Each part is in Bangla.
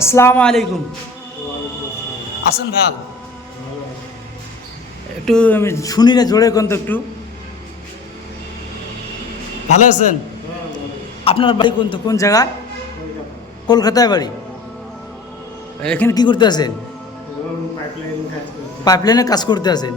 আসসালামু আলাইকুম। আছেন ভাল? একটু আমি শুনি না, জোরে কোন তো একটু। ভালো আছেন? আপনার বাড়ি কোন তো, কোন জায়গায়? কলকাতায় বাড়ি। এখানে কি করতে আছেন? পাইপলাইনে কাজ করতে আছেন।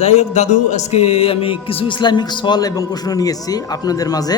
যাই হোক দাদু, আজকে আমি কিছু ইসলামিক সওয়াল এবং প্রশ্ন নিয়ে এসেছি আপনাদের মাঝে।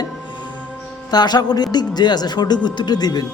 তা আশা করি ঠিক যে আছে সঠিক উত্তরটা দিবেন।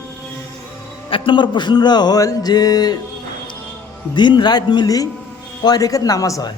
এক নম্বর প্রশ্নটা হল যে দিন রাত মিলি কয় রেখাত নামাজ হয়?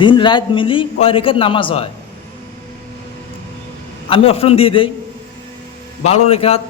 দিন রাত মিলি কয় রেখাত নামাজ হয়? আমি অপশন দিয়ে দেই। 12 রেখাত,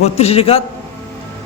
32 রেখাত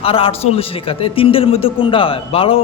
আর 48 রেখাত। এই তিনটের মধ্যে কোনটা হয়? 12,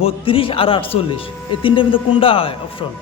32 আর 48, এই তিনটের মধ্যে কোনটা হয়? অপশন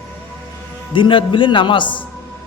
দিন রাত মিলে নামাজ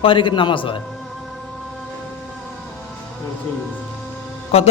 কয় রেখাত নামাজ হয়? কত?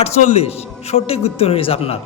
48 সঠিক উত্তর হয়েছে আপনার।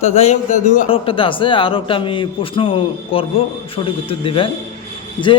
তা যাই হোক দাদু, আরও একটাতে আছে, আরও একটা আমি প্রশ্ন করব, সঠিক উত্তর দেবেন। যে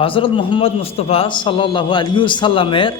হজরত মোহাম্মদ মুস্তফা সাল্লাল্লাহু আলাইহি ওয়াসাল্লামের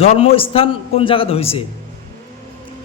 জন্মস্থান কোন জায়গাতে হয়েছে?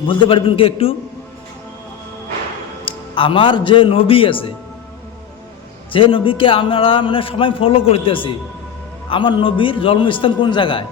বলতে পারবেন কি একটু? আমার যে নবী আছে, যে নবীকে আমরা মানে সবাই ফলো করতেছি, আমার নবীর জন্মস্থান কোন জায়গায়?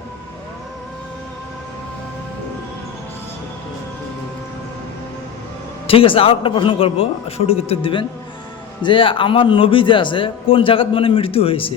ঠিক আছে, আর একটা প্রশ্ন করব, সঠিক উত্তর দিবেন। যে আমার নবী যে আছে কোন জায়গাতে মানে মৃত্যু হয়েছে?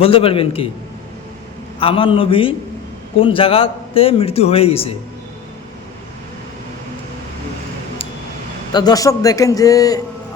বলতে পারবেন কি? আমার নবী কোন জায়গাতে মৃত্যু হয়ে গেছে? তা দর্শক দেখেন যে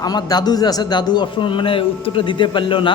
আমার দাদু যে আছে, দাদু অপশন মানে উত্তরটা দিতে পারলো না।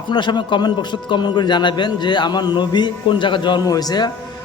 আপনার সামনে কমেন্ট বক্সত কমেন্ট করে জানাবেন যে আমার নবী কোন জায়গায় জন্ম হয়েছে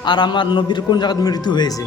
আর আমার নবীর কোন জায়গায় মৃত্যু হয়েছে।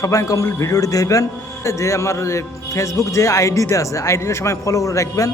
সবাই কমপ্লিট ভিডিওটি দেখবেন। যে আমার ফেসবুক যে আইডিতে আছে, আইডিটা সবাই ফলো করে রাখবেন।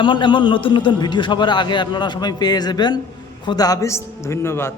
এমন এমন নতুন নতুন ভিডিও সবার আগে আপনারা সবাই পেয়ে যাবেন। খুদা হাফিজ, ধন্যবাদ।